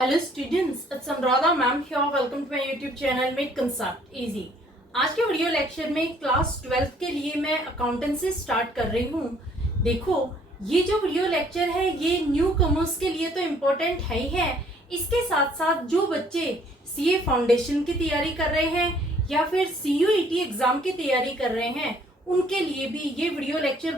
Hello students, it's Anuradha ma'am here. Welcome to my YouTube channel make concept easy. आज के video lecture में class 12 के लिए मैं अकाउंटेंसी स्टार्ट कर रही हूँ। देखो, ये जो वीडियो लेक्चर है ये न्यू कमर्स के लिए तो इम्पोर्टेंट है ही है। इसके साथ साथ जो बच्चे सीए फाउंडेशन की तैयारी कर रहे हैं या फिर सीयूईटी एग्जाम की तैयारी कर रहे हैं उनके लिए भी ये वीडियो लेक्चर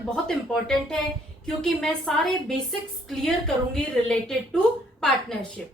बहुत इम्पोर्टेंट है, क्योंकि मैं सारे बेसिक्स क्लियर करूंगी रिलेटेड टू पार्टनरशिप।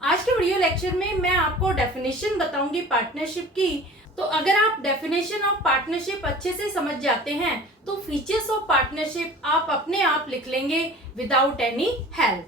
आज के वीडियो लेक्चर में मैं आपको डेफिनेशन बताऊंगी पार्टनरशिप की। तो अगर आप डेफिनेशन ऑफ पार्टनरशिप अच्छे से समझ जाते हैं तो फीचर्स ऑफ पार्टनरशिप आप अपने आप लिख लेंगे विदाउट एनी हेल्प।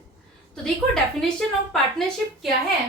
तो देखो, डेफिनेशन ऑफ पार्टनरशिप क्या है।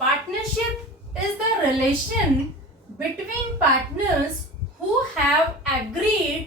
Partnership is the relation between partners who have agreed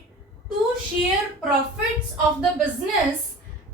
to share profits of the business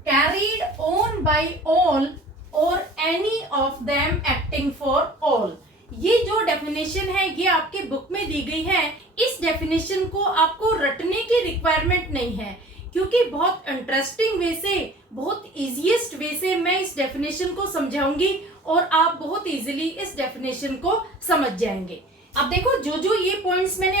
carried on by all or any of them acting for all. ये जो definition है ये आपके book में दी गई है। इस डेफिनेशन को आपको रटने की रिक्वायरमेंट नहीं है, क्योंकि बहुत इंटरेस्टिंग वे से, बहुत इजीएस्ट वे से मैं इस डेफिनेशन को समझाऊंगी और आप बहुत इजीली इस डेफिनेशन को समझ जाएंगे। अब देखो, जो जो ये पॉइंट्स मैंने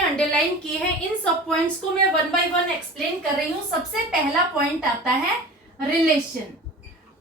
अंडरलाइन किए हैं इन सब पॉइंट्स को मैं वन बाय वन एक्सप्लेन कर रही हूँ। सबसे पहला पॉइंट आता है रिलेशन।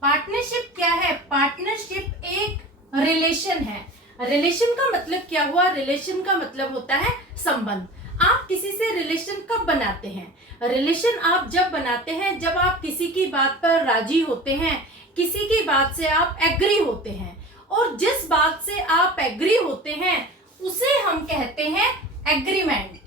पार्टनरशिप क्या है? पार्टनरशिप एक रिलेशन है। रिलेशन का मतलब क्या हुआ? रिलेशन का मतलब होता है संबंध। आप किसी से रिलेशन कब बनाते हैं? रिलेशन आप जब बनाते हैं जब आप किसी की बात पर राजी होते हैं, किसी की बात से आप एग्री होते हैं, और जिस बात से आप एग्री होते हैं उसे हम कहते हैं एग्रीमेंट।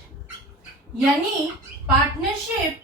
यानी पार्टनरशिप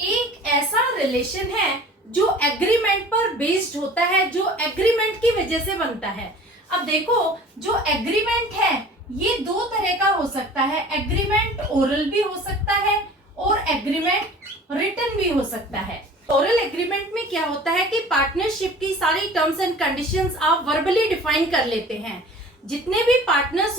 एक ऐसा रिलेशन है जो एग्रीमेंट पर बेस्ड होता है, जो एग्रीमेंट की वजह से बनता है। अब देखो, जो एग्रीमेंट है ये दो तरह का हो सकता है। एग्रीमेंट ओरल भी हो सकता है और एग्रीमेंट रिटन भी हो सकता है। ओरल एग्रीमेंट में क्या होता है कि पार्टनरशिप की सारी टर्म्स एंड कंडीशंस आप वर्बली डिफाइन कर लेते हैं। जितने भी पार्टनर्स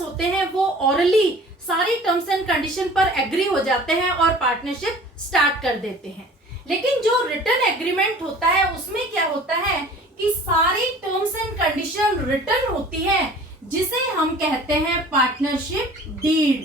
होते हैं वो ओरली सारी टर्म्स एंड कंडीशन पर एग्री हो जाते हैं और पार्टनरशिप स्टार्ट कर देते हैं। लेकिन जो रिटन एग्रीमेंट होता है उसमें क्या होता है कि सारी टर्म्स एंड कंडीशन रिटन होती है, जिसे हम कहते हैं पार्टनरशिप डीड।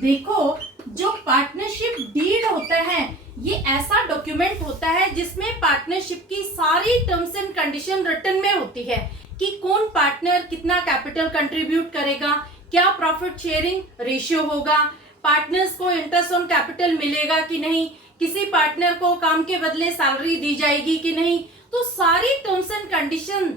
देखो, जो पार्टनरशिप डीड होता है ये ऐसा डॉक्यूमेंट होता है जिसमें पार्टनरशिप की सारी टर्म्स एंड कंडीशन रिटन में होती है कि कौन पार्टनर कितना कैपिटल कंट्रीब्यूट करेगा, क्या प्रॉफिट शेयरिंग रेशियो होगा, पार्टनर्स को इंटरेस्ट ऑन कैपिटल मिलेगा कि नहीं, किसी पार्टनर को काम के बदले सैलरी दी जाएगी कि नहीं। तो सारी टर्म्स एंड कंडीशन,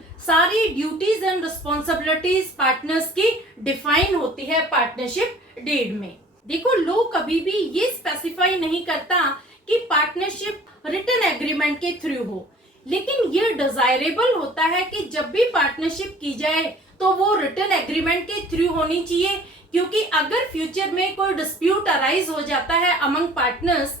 सारी ड्यूटीज एंड रिस्पॉन्सिबिलिटीज पार्टनर्स की डिफाइन होती है पार्टनरशिप डीड में। देखो, लॉ कभी भी ये स्पेसिफाई नहीं करता कि पार्टनरशिप रिटन एग्रीमेंट के थ्रू हो, लेकिन ये डिजायरेबल होता है कि जब भी पार्टनरशिप की जाए तो वो रिटन एग्रीमेंट के थ्रू होनी चाहिए, क्योंकि अगर फ्यूचर में कोई डिस्प्यूट अराइज हो जाता है अमंग पार्टनर्स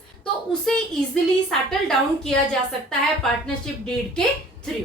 तो उसे इजीली सेटल डाउन किया जा सकता है पार्टनरशिप डीड के थ्रू।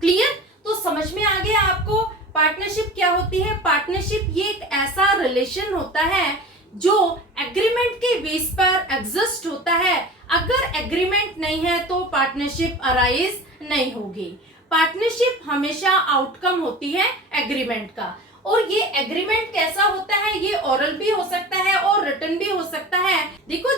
क्लियर? तो समझ में आ गया आपको पार्टनरशिप क्या होती है। पार्टनरशिप ये एक ऐसा रिलेशन होता है जो एग्रीमेंट के बेस पर एग्जिस्ट होता है। अगर एग्रीमेंट नहीं है तो पार्टनरशिप अराइज नहीं होगी। पार्टनरशिप हमेशा आउटकम होती है एग्रीमेंट का। और ये एग्रीमेंट कैसा होता है? ये ओरल भी हो सकता है और रिटन भी हो सकता है। देखो,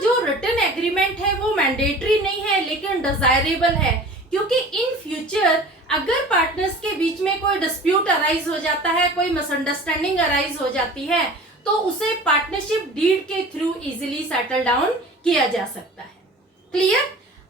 जो रिटन एग्रीमेंट है वो मैंडेटरी नहीं है लेकिन डिजायरेबल है, क्योंकि इन फ्यूचर अगर पार्टनर्स के बीच में कोई डिस्प्यूट अराइज हो जाता है, कोई मिसअंडरस्टैंडिंग अराइज हो जाती है तो उसे पार्टनरशिप डीड के थ्रू इजीली सेटल डाउन किया जा सकता है। क्लियर?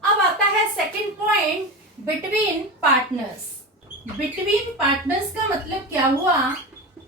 अब आता है second point, between partners. Between partners का मतलब क्या हुआ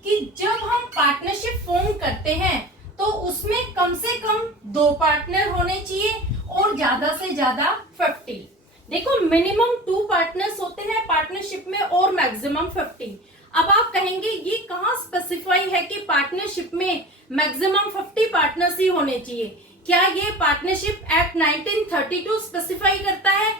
कि जब हम पार्टनरशिप फॉर्म करते हैं तो उसमें कम से कम 2 पार्टनर होने चाहिए और ज्यादा से ज्यादा 50। देखो, मिनिमम 2 पार्टनर्स होते हैं पार्टनरशिप में और मैक्सिमम 50। अब आप कहेंगे ये कहाँ स्पेसिफाई है कि पार्टनरशिप में मैक्सिमम 50 पार्टनर्स ही होने चाहिए? क्या ये पार्टनरशिप एक्ट 1932 स्पेसिफाई करता है?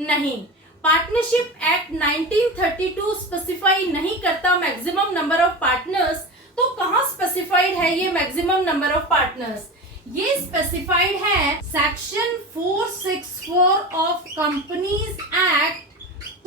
नहीं, पार्टनरशिप एक्ट 1932 स्पेसिफाई नहीं करता मैक्सिमम नंबर ऑफ पार्टनर्स। तो कहाँ स्पेसिफाइड है ये मैक्सिमम नंबर ऑफ पार्टनर्स? ये स्पेसिफाइड है सेक्शन 464 ऑफ कंपनीज एक्ट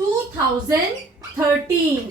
2013।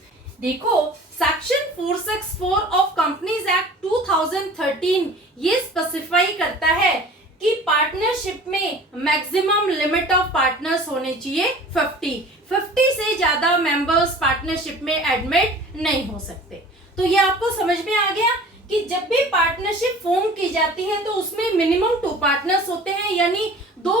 देखो सेक्शन 464 ऑफ कंपनीज एक्ट 2013 ये स्पेसिफाई करता है कि पार्टनरशिप में मैक्सिमम लिमिट ऑफ पार्टनर्स होने चाहिए 50 से ज्यादा मेंबर्स पार्टनरशिप में एडमिट नहीं हो सकते। तो ये आपको समझ में आ गया कि जब भी पार्टनरशिप फॉर्म की जाती है तो उसमें मिनिमम 2 पार्टनर्स होते हैं, यानी 2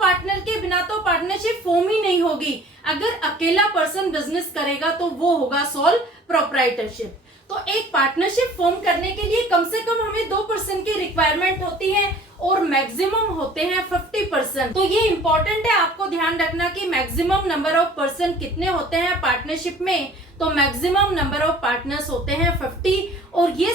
पार्टनर के बिना तो पार्टनरशिप फॉर्म ही नहीं होगी। अगर अकेला पर्सन बिजनेस करेगा तो वो होगा सोल प्रोप्राइटरशिप। तो एक पार्टनरशिप फॉर्म करने के लिए कम से कम हमें 2 पर्सन की रिक्वायरमेंट होती है और मैक्सिमम होते हैं 50%। तो ये इंपॉर्टेंट है, आपको ध्यान रखना कि मैक्सिमम नंबर ऑफ पर्सन कितने होते हैं पार्टनरशिप में। तो मैक्सिमम नंबर ऑफ पार्टनर्स होते हैं 50 और ये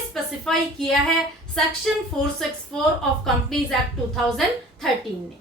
स्पेसिफाई किया है सेक्शन 464 ऑफ कंपनीज एक्ट 2013 ने।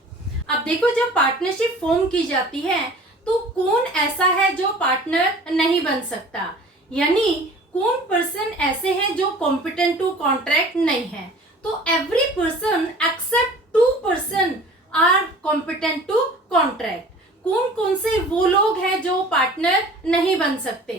अब देखो जब पार्टनरशिप फॉर्म की जाती है तो कौन ऐसा है जो पार्टनर नहीं बन सकता, यानी कौन पर्सन ऐसे हैं जो कॉम्पिटेंट टू कॉन्ट्रैक्ट नहीं है। तो every person except 2 person are competent to contract. कौन कौन से वो लोग हैं जो पार्टनर नहीं बन सकते।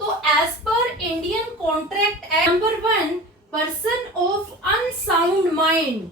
तो as per Indian contract act number 1, person of unsound mind.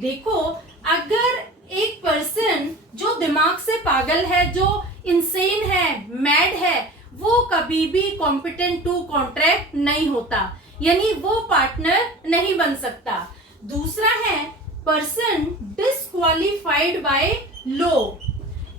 देखो अगर एक पर्सन जो दिमाग से पागल है, जो इंसेन है, मैड है, वो कभी भी कॉम्पिटेंट टू कॉन्ट्रैक्ट नहीं होता, यानी वो पार्टनर नहीं बन सकता। दूसरा है पर्सन डिस्क्वालिफाइड बाय लॉ,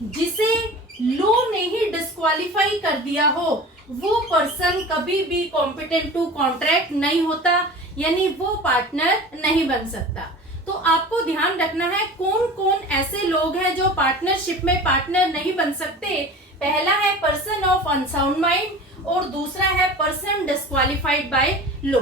जिसे लॉ ने ही डिस्क्वालीफाई कर दिया हो, वो पर्सन कभी भी कॉम्पिटेंट टू कॉन्ट्रैक्ट नहीं होता, यानी वो पार्टनर नहीं बन सकता। तो आपको ध्यान रखना है कौन कौन ऐसे लोग हैं जो पार्टनरशिप में पार्टनर नहीं बन सकते। पहला है पर्सन ऑफ अनसाउंड माइंड और दूसरा है पर्सन डिस्क्वालिफाइड बाय लॉ।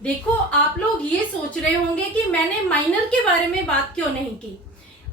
देखो आप लोग ये सोच रहे होंगे कि मैंने माइनर के बारे में बात क्यों नहीं की।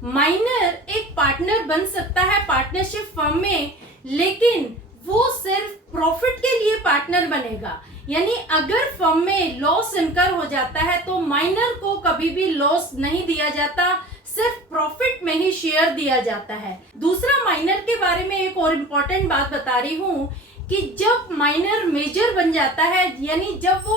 माइनर एक पार्टनर बन सकता है पार्टनरशिप फर्म में, लेकिन वो सिर्फ प्रॉफिट के लिए पार्टनर बनेगा, यानी अगर फर्म में लॉस इनकर हो जाता है तो माइनर को कभी भी लॉस नहीं दिया जाता, सिर्फ प्रॉफिट में ही शेयर दिया जाता है। दूसरा माइनर के बारे में एक और इम्पोर्टेंट बात बता रही हूँ कि जब माइनर मेजर बन जाता है, यानी जब वो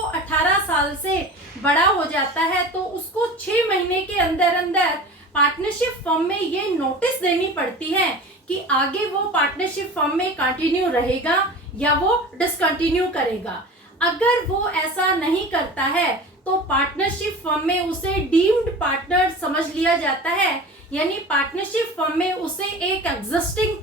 18 साल से बड़ा हो जाता है, तो उसको 6 महीने के अंदर अंदर पार्टनरशिप फर्म में ये नोटिस देनी पड़ती है कि आगे वो पार्टनरशिप फर्म में कंटिन्यू रहेगा या वो डिसकंटिन्यू करेगा। अगर वो ऐसा नहीं करता है तो पार्टनरशिप फर्म में उसे डीम्ड पार्टनर समझ लिया जाता है, यानी पार्टनरशिप फर्म में उसे एक एग्जिस्टिंग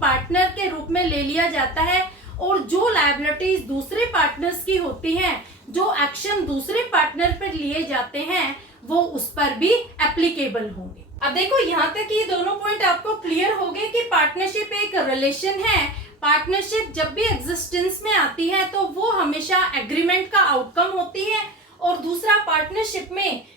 पार्टनर के रूप में ले लिया जाता है और जो लायबिलिटीज दूसरे पार्टनर्स की होती हैं, जो एक्शन दूसरे पार्टनर पर लिए जाते हैं, वो उस पर भी एप्लीकेबल होंगे। अब देखो यहाँ तक ये दोनों पॉइंट आपको क्लियर हो गए कि पार्टनरशिप एक रिलेशन है। पार्टनरशिप जब भी एग्जिस्टेंस में आती है तो वो हमेशा एग्रीमेंट का आउटकम होती है, और दूसरा पार्टनरशिप में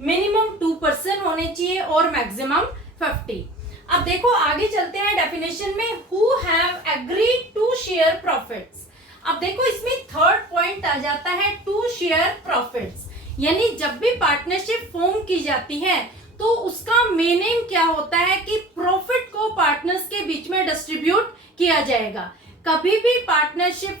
मिनिमम 2 पर्सन होने चाहिए और मैक्सिमम 50। अब देखो आगे चलते हैं डेफिनेशन में, who have agreed to share profits. अब देखो इसमें थर्ड पॉइंट आ जाता है टू शेयर प्रॉफिट्स, यानी जब भी पार्टनरशिप फॉर्म की जाती है तो उसका मेन एम क्या होता है कि प्रॉफिट को पार्टनर्स के बीच में डिस्ट्रीब्यूट किया जाएगा। कभी भी पार्टनरशिप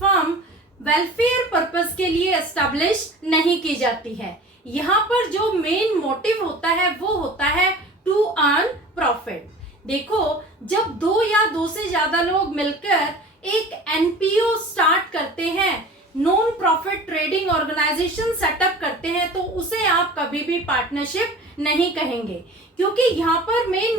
फर्म वेलफेयर पर्पस के लिए एस्टैब्लिश नहीं की जाती है। यहाँ पर जो मेन मोटिव होता है वो होता है टू अर्न प्रॉफिट। देखो जब 2 या 2 से ज्यादा लोग मिलकर एक एनपीओ स्टार्ट करते हैं, non profit trading organisation setup करते हैं, तो उसे आप कभी भी पार्टनरशिप नहीं कहेंगे, क्योंकि यहाँ पर मेन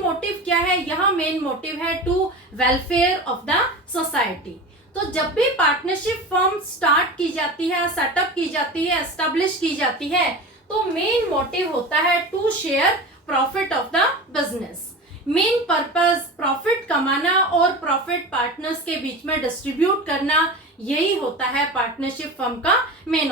मोटिव क्या है, यहाँ मेन मोटिव है to welfare of the society. तो जब भी पार्टनरशिप फर्म स्टार्ट की जाती है, सेटअप की जाती है, एस्टेब्लिश की जाती है, तो मेन मोटिव होता है to share profit of the business. Main purpose profit कमाना और प्रॉफिट पार्टनर्स के बीच में डिस्ट्रीब्यूट करना, यही होता है पार्टनरशिप फर्म का main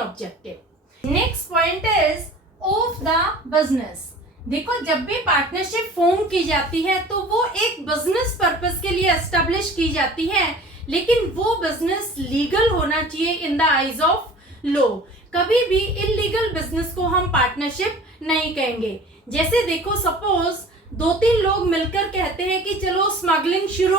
objective. Next point is of the business. देखो जब भी पार्टनरशिप फॉर्म की जाती है तो वो एक बिजनेस पर्पस के लिए एस्टेब्लिश की जाती है, लेकिन वो बिजनेस लीगल होना चाहिए in the eyes of law. कभी भी इलीगल बिजनेस को हम पार्टनरशिप नहीं कहेंगे। जैसे देखो सपोज 2-3 लोग मिलकर कहते हैं कि चलो स्मगलिंग शुरू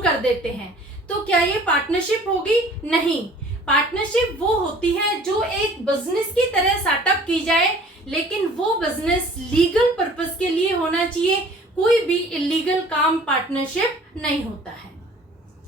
कर देते हैं, तो क्या ये पार्टनरशिप होगी? नहीं। पार्टनरशिप वो होती है जो एक बिजनेस की तरह सेटअप की जाए, लेकिन वो बिजनेस लीगल पर्पस के लिए होना चाहिए। कोई भी इलीगल काम पार्टनरशिप नहीं होता है।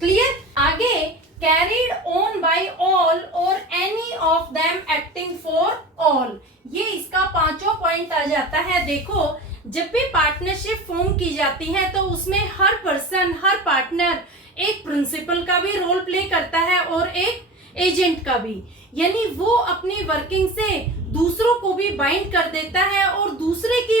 क्लियर? आगे, carried on by all or any of them acting for all, ये इसका पांचवा पॉइंट आ जाता है। देखो, जब भी पार्टनरशिप फॉर्म की जाती है तो उसमें हर पर्सन, हर पार्टनर एक प्रिंसिपल का भी रोल प्ले करता है और एक एजेंट का भी, यानी वो अपनी वर्किंग से दूसरों को भी बाइंड कर देता है और दूसरे की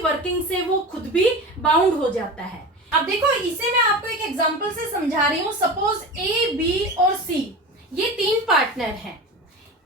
वर्किंग से वो खुद भी बाउंड हो जाता है। अब देखो, इसे मैं आपको एक एग्जांपल से समझा रही हूँ। सपोज ए, बी और सी, ये तीन पार्टनर हैं।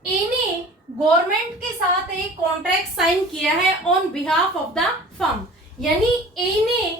ए ने गवर्नमेंट के साथ एक कॉन्ट्रैक्ट साइन किया है on behalf of the firm, यानी ए ने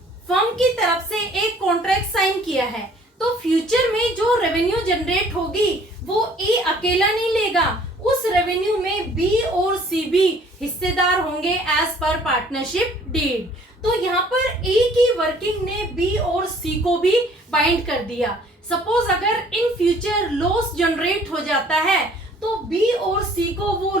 फर्म की तरफ से एक कॉन्ट्रैक्ट साइन किया है, तो फ्यूचर में जो रेवेन्यू जनरेट होगी वो ए अकेला नहीं लेगा, उस रेवेन्यू में बी और सी भी हिस्सेदार होंगे एज पर पार्टनरशिप डीड। तो यहाँ पर ए की वर्किंग ने बी और सी को भी बाइंड कर दिया। सपोज अगर इन फ्यूचर लॉस जनरेट हो जाता है तो बी और सी को वो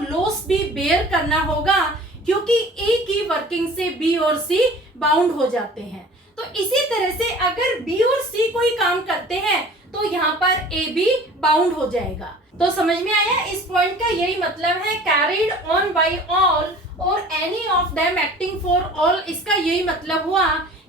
लॉस भी बेयर करना होगा, क्योंकि ए की वर्किंग से बी और सी बाउंड हो जाते हैं। तो इसी तरह से अगर बी और सी कोई काम करते हैं तो यहाँ पर ए भी बाउंड हो जाएगा। तो समझ में आया? इस पॉइंट का यही मतलब है, carried on by all or any of them acting for all. इसका यही मतलब हुआ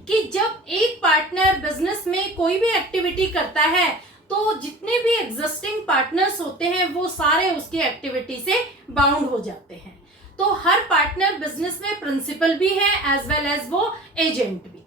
कि जब एक पार्टनर बिजनेस में कोई भी एक्टिविटी करता है तो जितने भी एग्जिस्टिंग पार्टनर्स होते हैं वो सारे उसकी एक्टिविटी से बाउंड हो जाते हैं। तो हर पार्टनर बिजनेस में प्रिंसिपल भी है एज वेल एज वो एजेंट भी।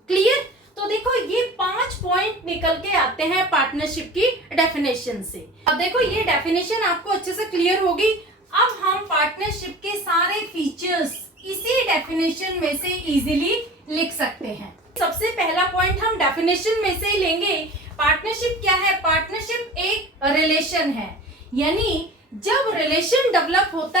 क्लियर? तो देखो, ये 5 पॉइंट निकल के आते हैं पार्टनरशिप की डेफिनेशन से। अब देखो, ये डेफिनेशन आपको अच्छे से क्लियर होगी। अब हम पार्टनरशिप के सारे फीचर्स इसी डेफिनेशन में से इजीली लिख सकते हैं। सबसे पहला पॉइंट हम डेफिनेशन में से ही लेंगे। पार्टनरशिप क्या है? पार्टनरशिप एक रिलेशन है, यानी जब रिलेशन डेवलप होता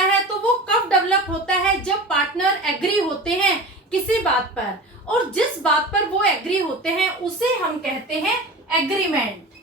है तो वो कब डेवलप होता है? जब पार्टनर एग्री होते हैं किसी बात पर, और जिस बात पर वो एग्री होते हैं उसे हम कहते हैं एग्रीमेंट।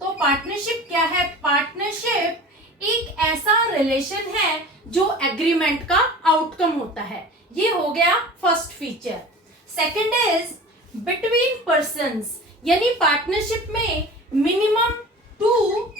तो पार्टनरशिप क्या है? पार्टनरशिप एक ऐसा रिलेशन है जो एग्रीमेंट का आउटकम होता है। ये हो गया first feature. Second is between persons, यानी पार्टनरशिप में मिनिमम 2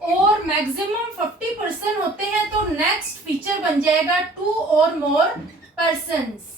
और मैक्सिमम 50% होते हैं, तो नेक्स्ट फीचर बन जाएगा 2 और मोर पर्संस।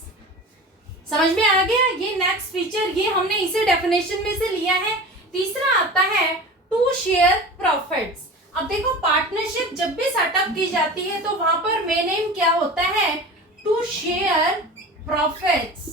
समझ में आ गया? ये नेक्स्ट फीचर, ये हमने इसी डेफिनेशन में से लिया है। तीसरा आता है टू शेयर प्रॉफिट्स। अब देखो, पार्टनरशिप जब भी सेटअप की जाती है तो वहां पर मेन एम क्या होता है? To share profits.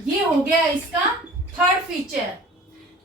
ये हो गया इसका थर्ड फीचर।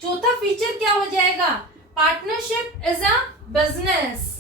चौथा फीचर क्या हो जाएगा? Partnership is a business.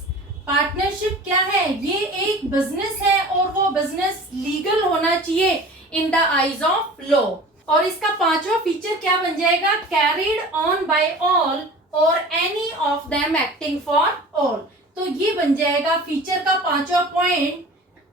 Partnership क्या है? ये एक बिजनेस है और वो बिजनेस लीगल होना चाहिए in the eyes of law. और इसका पांचवा फीचर क्या बन जाएगा? Carried on by all or any of them acting for all. तो ये बन जाएगा फीचर का पांचवा point,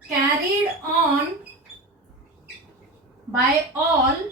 carried on by all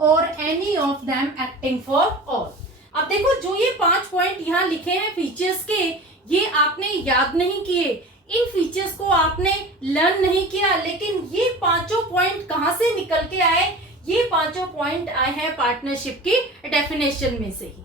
or any of them acting for all. अब देखो, जो ये 5 पॉइंट यहाँ लिखे हैं फीचर्स के, ये आपने याद नहीं किए, इन फीचर्स को आपने लर्न नहीं किया, लेकिन ये पांचों पॉइंट कहां से निकल के आए? ये पांचों पॉइंट आए हैं पार्टनरशिप की डेफिनेशन में से ही।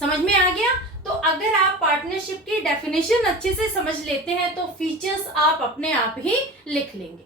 समझ में आ गया? तो अगर आप पार्टनरशिप की डेफिनेशन अच्छे से समझ लेते हैं तो फीचर्स आप अपने आप ही लिख लेंगे।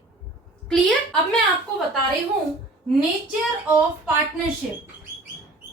क्लियर? अब मैं आपको बता रही हूं nature of partnership.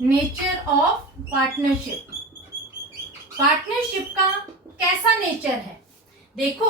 Nature of partnership, partnership का कैसा नेचर है? देखो,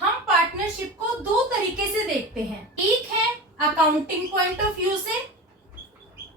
हम पार्टनरशिप को 2 तरीके से देखते हैं। एक है अकाउंटिंग पॉइंट ऑफ व्यू से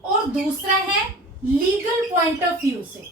और दूसरा है लीगल पॉइंट ऑफ व्यू से।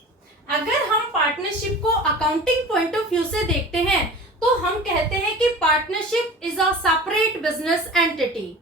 अगर हम पार्टनरशिप को अकाउंटिंग पॉइंट ऑफ व्यू से देखते हैं तो हम कहते हैं कि partnership is a separate business entity.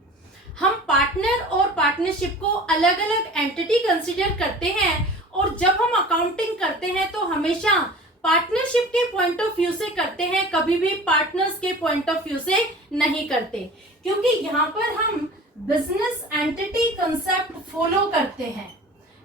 हम पार्टनर और पार्टनरशिप को अलग अलग एंटिटी कंसीडर करते हैं, और जब हम अकाउंटिंग करते हैं तो हमेशा पार्टनरशिप के पॉइंट ऑफ व्यू से करते हैं, कभी भी पार्टनर्स के पॉइंट ऑफ व्यू से नहीं करते, क्योंकि यहाँ पर हम बिजनेस एंटिटी कंसेप्ट फॉलो करते हैं।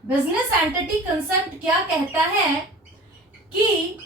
बिजनेस एंटिटी कंसेप्ट क्या कहता है कि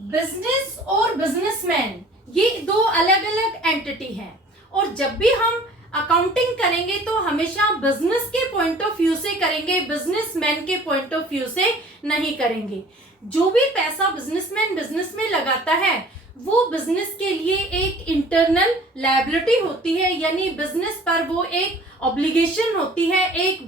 बिजनेस और बिजनेसमैन, ये दो अलग अलग एंटिटी हैं, और जब भी हम अकाउंटिंग करेंगे तो हमेशा बिजनेस के पॉइंट ऑफ व्यू से करेंगे, बिजनेसमैन के पॉइंट ऑफ व्यू से नहीं करेंगे। जो भी पैसा बिजनेसमैन बिजनेस में लगाता है वो बिजनेस के लिए एक इंटरनल लायबिलिटी होती है, यानी बिजनेस पर वो एक ऑब्लिगेशन होती है, एक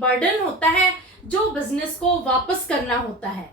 बर्डन होता है जो बिजनेस को वापस करना होता है।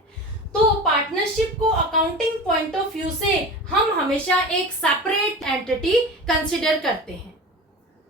तो पार्टनरशिप को अकाउंटिंग पॉइंट ऑफ व्यू से हम हमेशा एक सेपरेट एंटिटी कंसिडर करते हैं।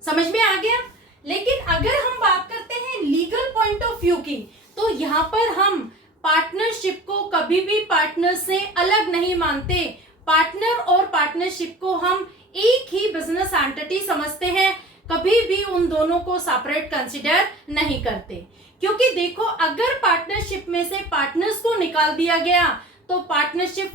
समझ में आ गया? लेकिन अगर हम बात करते हैं लीगल पॉइंट ऑफ व्यू की, तो यहाँ पर हम पार्टनरशिप को कभी भी पार्टनर से अलग नहीं मानते। पार्टनर और पार्टनरशिप को हम एक ही बिजनेस एंटिटी समझते हैं, कभी भी उन दोनों को सेपरेट कंसिडर नहीं करते। क्योंकि देखो, अगर पार्टनरशिप में से पार्टनर्स को निकाल दिया गया तो पार्टनरशिप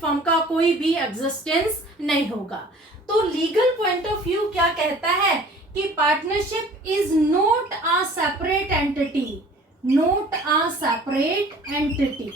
फर्म का कोई भी एग्जिस्टेंस नहीं होगा। तो लीगल पॉइंट ऑफ व्यू क्या कहता है कि partnership is not a separate entity, not a separate entity.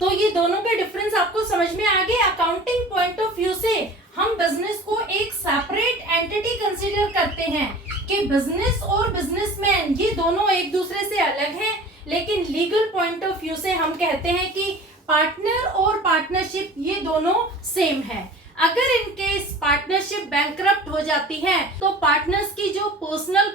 तो ये दोनों के डिफरेंस आपको समझ में आ गए। अकाउंटिंग पॉइंट ऑफ व्यू से हम बिजनेस को एक सेपरेट एंटिटी कंसीडर करते हैं कि बिजनेस और बिजनेसमैन ये दोनों एक दूसरे से अलग हैं, लेकिन लीगल पॉइंट ऑफ व्यू से हम कहते हैं कि पार्टनर और पार्टनरशिप ये दोनों सेम है। अगर इन केस पार्टनरशिप बैंकरप्ट हो जाती है तो पार्टनर्स की जो पर्सनल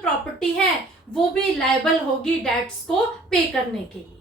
प्रॉपर्टी है वो भी लायबल होगी डेट्स को पे करने के लिए।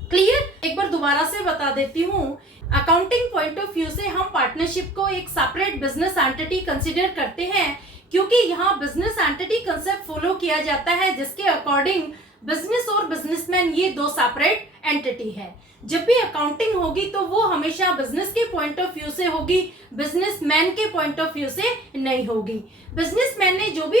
क्लियर? एक बार दोबारा से बता देती हूँ। अकाउंटिंग पॉइंट ऑफ व्यू से हम पार्टनरशिप को एक सेपरेट बिजनेस एंटिटी कंसीडर करते हैं, क्योंकि यहाँ बिजनेस एंटिटी कंसेप्ट फॉलो किया जाता है जिसके अकॉर्डिंग बिजनेस और बिजनेसमैन ये दो सेपरेट एंटिटी है। जब भी अकाउंटिंग होगी तो वो हमेशा बिजनेस के पॉइंट ऑफ व्यू से होगी, बिजनेसमैन के पॉइंट ऑफ व्यू से नहीं होगी। बिजनेसमैन ने जो भी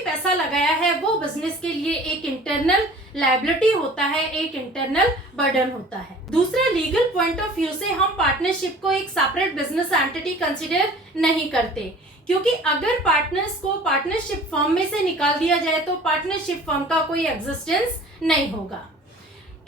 पैसा लगाया है वो बिजनेस के लिए एक इंटरनल लायबिलिटी होता है, एक इंटरनल बर्डन होता है। दूसरा, लीगल पॉइंट ऑफ व्यू से हम पार्टनरशिप को एक सेपरेट बिजनेस एंटिटी कंसीडर नहीं करते, क्योंकि अगर पार्टनर्स को पार्टनरशिप फर्म में से निकाल दिया जाए तो पार्टनरशिप फर्म का कोई एग्जिस्टेंस नहीं होगा।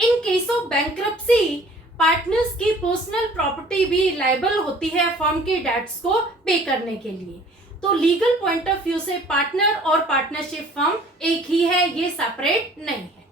In case of bankruptcy partners की पर्सनल प्रॉपर्टी भी लायबल होती है फर्म के डेट्स को पे करने के लिए। तो लीगल पॉइंट ऑफ व्यू से पार्टनर और पार्टनरशिप फर्म एक ही है, ये सेपरेट नहीं है।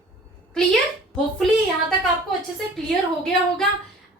क्लियर? होपफुली यहाँ तक आपको अच्छे से क्लियर हो गया होगा।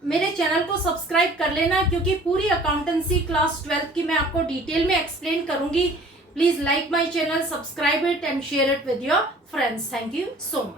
मेरे चैनल को सब्सक्राइब कर लेना, क्योंकि पूरी अकाउंटेंसी क्लास 12 की मैं आपको डिटेल में एक्सप्लेन करूंगी। Please like my channel, subscribe it and share it with your friends. Thank you so much.